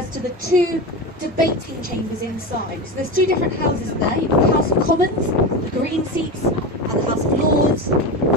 as to the two debating chambers inside. So there's two different houses there. You've got the House of Commons, the green seats, and the House of Lords, the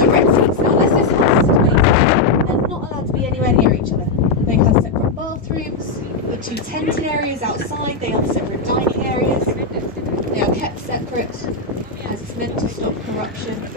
red seats. Now, unless this house is debating, they're not allowed to be anywhere near each other. They have separate bathrooms, the two tented areas outside, they have separate dining areas. They are kept separate, as it's meant to stop corruption.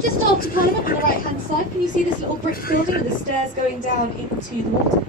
Just after Parliament, on the right-hand side, can you see this little brick building with the stairs going down into the water?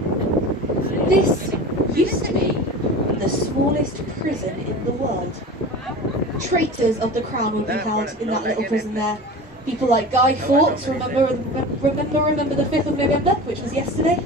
This used to be the smallest prison in the world. Traitors of the Crown would be held in that little prison there. People like Guy Fawkes, remember the 5th of November, which was yesterday?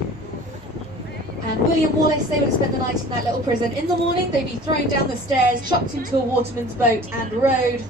And William Wallace, they would have spent the night in that little prison. In the morning, they'd be thrown down the stairs, chucked into a waterman's boat, and rowed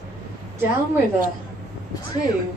downriver to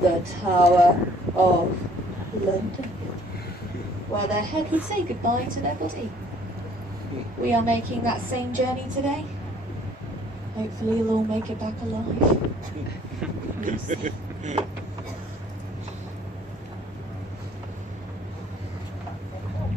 the Tower of London, where their head would say goodbye to their body. We are making that same journey today. Hopefully you'll all make it back alive.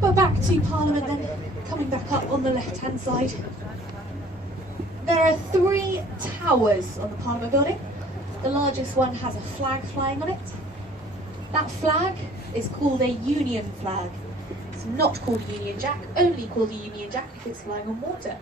But back to Parliament then, coming back up on the left-hand side. There are 3 towers on the Parliament building. The largest one has a flag flying on it. That flag is called a Union flag. It's not called a Union Jack, only called a Union Jack if it's flying on water.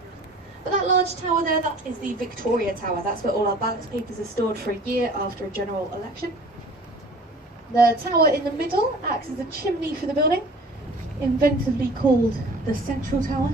But that large tower there, that is the Victoria Tower. That's where all our ballot papers are stored for a year after a general election. The tower in the middle acts as a chimney for the building, inventively called the Central Tower.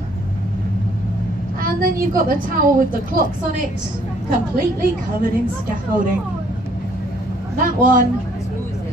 And then you've got the tower with the clocks on it, completely covered in scaffolding. That one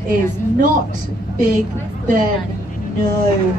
is not Big Ben, no.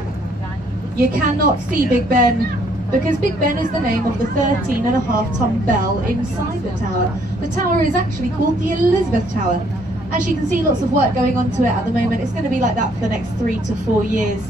You cannot see Big Ben, because Big Ben is the name of the 13.5-ton bell inside the tower. The tower is actually called the Elizabeth Tower. As you can see, lots of work going on to it at the moment. It's going to be like that for the next 3 to 4 years.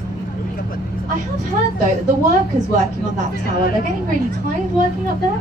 I have heard though that the workers working on that tower, they're getting really tired working up there.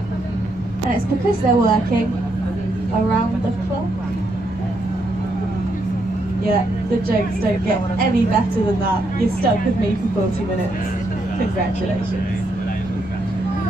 And it's because they're working around the clock. Yeah, the jokes don't get any better than that. You're stuck with me for 40 minutes. Congratulations.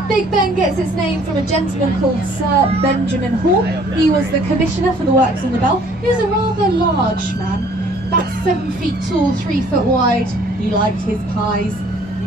Big Ben gets its name from a gentleman called Sir Benjamin Hall. He was the commissioner for the works on the bell. He was a rather large man, about 7 feet tall, 3 foot wide. He liked his pies.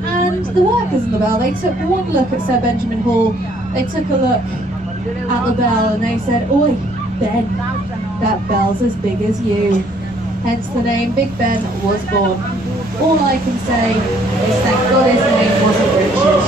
And the workers on the bell, they took one look at Sir Benjamin Hall. They took a look at the bell and they said, "Oi, Ben, that bell's as big as you." Hence the name Big Ben was born. All I can say is thank God his name wasn't Richard.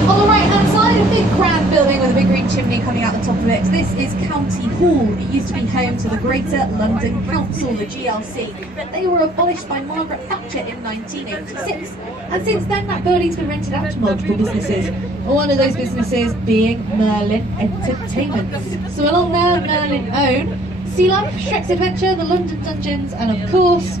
On the right-hand side, a big grand building with a big green chimney coming out the top of it. This is County Hall. It used to be home to the Greater London Council, the GLC. They were abolished by Margaret Thatcher in 1986. And since then, that building's been rented out to multiple businesses. One of those businesses being Merlin Entertainments. So along there, Merlin own Sea Life, Shrek's Adventure, the London Dungeons, and of course,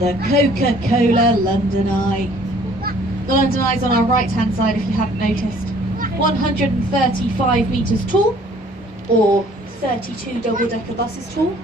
the Coca-Cola London Eye. The London Eye's on our right-hand side, if you haven't noticed. 135 metres tall, or 32 double-decker buses tall,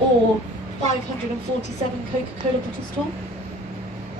or 547 Coca-Cola bottles tall.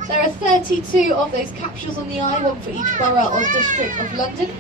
There are 32 of those capsules on the eye, one for each borough or district of London.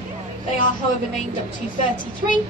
They are, however, named up to 33.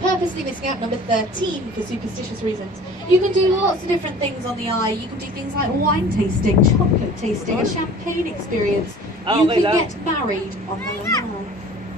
Purposely missing out number 13 for superstitious reasons. You can do lots of different things on the eye. You can do things like wine tasting, chocolate tasting, a champagne experience. You can get married on the London Eye.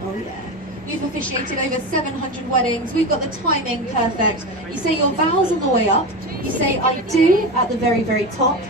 Oh yeah. We've officiated over 700 weddings. We've got the timing perfect. You say your vows on the way up. You say I do at the very, very top.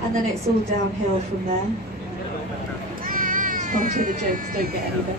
And then it's all downhill from there. I'm sure the jokes don't get any better.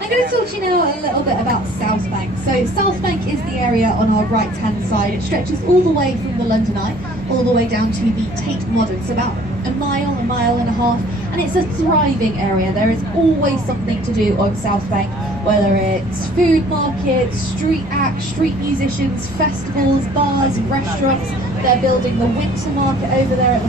I'm going to talk to you now a little bit about South Bank. So South Bank is the area on our right-hand side. It stretches all the way from the London Eye, all the way down to the Tate Modern. It's about a mile and a half, and it's a thriving area. There is always something to do on South Bank, whether it's food markets, street acts, street musicians, festivals, bars, restaurants. They're building the winter market over there at the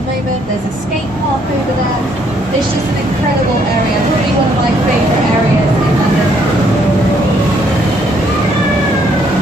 moment. There's a skate park over there. It's just an incredible area, probably one of my favourite areas in London.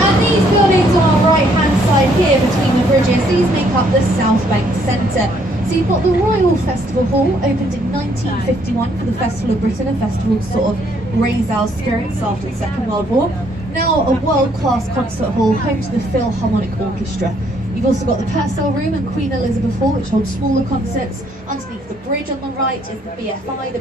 And these buildings on our right-hand side here between the bridges, these make up the South Bank Centre. So you've got the Royal Festival Hall, opened in 1951 for the Festival of Britain, a festival to sort of raise our spirits after the Second World War. Now a world-class concert hall, home to the Philharmonic Orchestra. You've also got the Purcell Room and Queen Elizabeth Hall, which holds smaller concerts. Underneath the bridge on the right is the BFI, the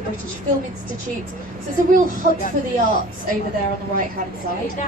British Film Institute. So it's a real hub for the arts over there on the right-hand side.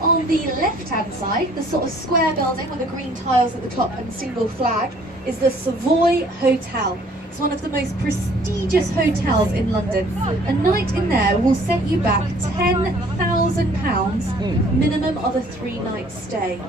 On the left-hand side, the sort of square building with the green tiles at the top and single flag, is the Savoy Hotel. It's one of the most prestigious hotels in London. A night in there will set you back £10,000, minimum of a 3-night stay.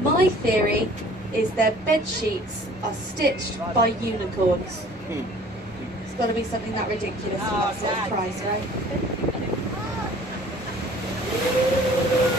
My theory is their bed sheets are stitched by unicorns. It's got to be something that ridiculous for that sort of price, right?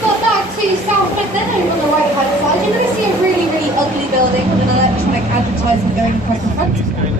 Got back to South London over on the right hand side. You're going to see a really, really ugly building with an electronic advertisement going across the front.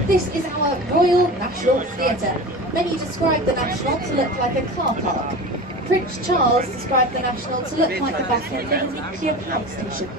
This is our Royal National Theatre. Many describe the National to look like a car park. Prince Charles described the National to look like the back end of a nuclear power station.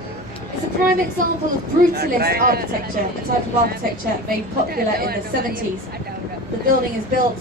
It's a prime example of brutalist architecture, a type of architecture made popular in the 70s. The building is built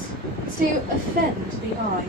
to offend the eye.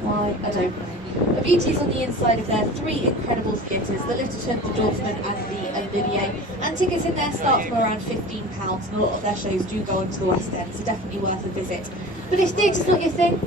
Why? I don't know. The beauties on the inside of their 3 incredible theatres, the Lyttelton, the Dorfman and the Olivier. And tickets in there start from around £15, and a lot of their shows do go into the West End, so definitely worth a visit. But if theatre's not your thing,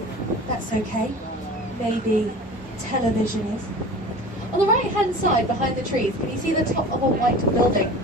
that's okay. Maybe television is. On the right hand side behind the trees, can you see the top of a white building?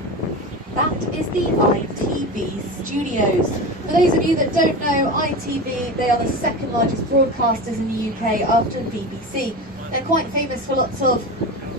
That is the ITV Studios. For those of you that don't know, ITV, they are the 2nd largest broadcasters in the UK after the BBC. They're quite famous for lots of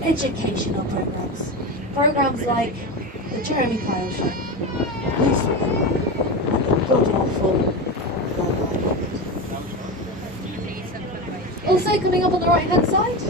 educational programmes. Programmes like The Jeremy Kyle Show, Lucifer, and the god-awful Also coming up on the right hand side,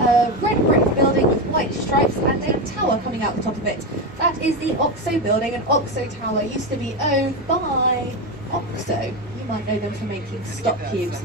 a red brick building with white stripes and a tower coming out the top of it. That is the Oxo Building, and Oxo Tower used to be owned by Oxo. You might know them for making stock cubes.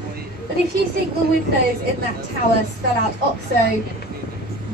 But if you think the windows in that tower spell out Oxo,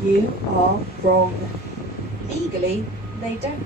you are wrong. Legally, they don't.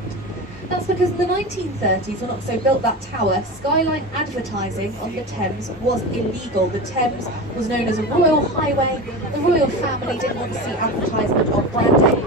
That's because in the 1930s, when Oxo built that tower, skyline advertising on the Thames was illegal. The Thames was known as a royal highway. The royal family didn't want to see advertisement or branding.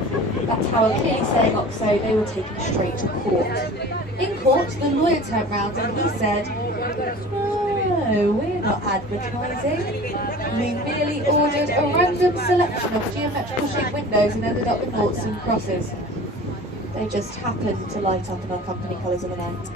That tower clearly saying Oxo, they were taken straight to court. In court, the lawyer turned round and he said, "No, we're not advertising. We merely ordered a random selection of geometrical shaped windows and ended up with noughts and crosses. They just happened to light up in our company colours of the night."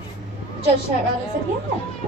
The judge turned around and said, "Yeah,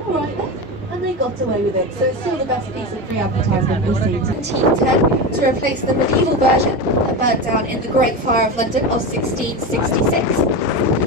all right then." And they got away with it. So it's still the best piece of free advertisement we've seen. 1710 to replace the medieval version that burnt down in the Great Fire of London of 1666.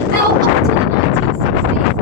Now, up until the 1960s,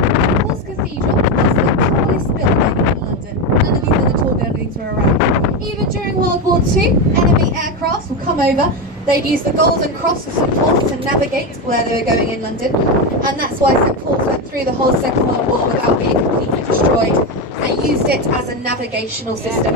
Paul's Cathedral was the tallest building in London. None of these other tall buildings were around. Even during World War II, enemy aircraft will come over. They'd use the Golden Cross of St Paul's to navigate where they were going in London, and that's why St Paul's went through the whole Second World War without being completely destroyed. They used it as a navigational system.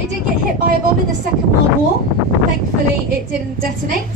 It did get hit by a bomb in the Second World War. Thankfully, it didn't detonate.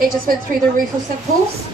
It just went through the roof of St Paul's.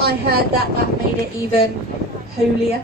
I heard that made it even holier.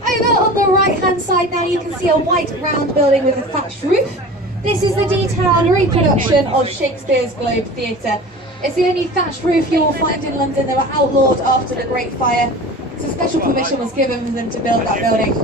Over on the right hand side now you can see a white round building with a thatched roof. This is the detailed reproduction of Shakespeare's Globe Theatre. It's the only thatched roof you will find in London. They were outlawed after the Great Fire, so special permission was given for them to build that building.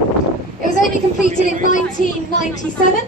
It was only completed in 1997,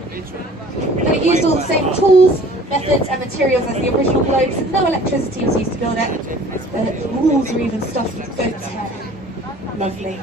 but it used all the same tools, methods and materials as the original Globe, so no electricity was used to build it. The walls are even stuffed with goat's hair. Lovely.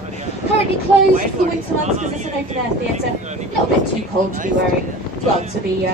Currently closed for the winter months because it's an open air theatre. A little bit too cold to be wearing, well, to be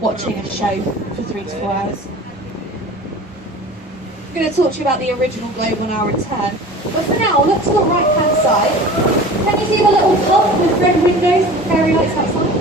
watching a show for 3 to 4 hours. I'm going to talk to you about the original Globe on our return. But for now, look to the right hand side. Can you see the little pub with red windows and fairy lights outside?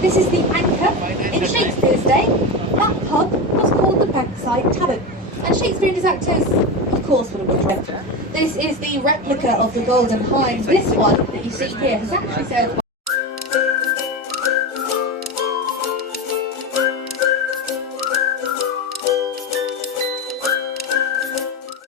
This is the Anchor. In Shakespeare's day, that pub was called the Bankside Tavern. And Shakespeare and his actors, of course would have been. This is the replica of the Golden Hind. This one that you see here has actually served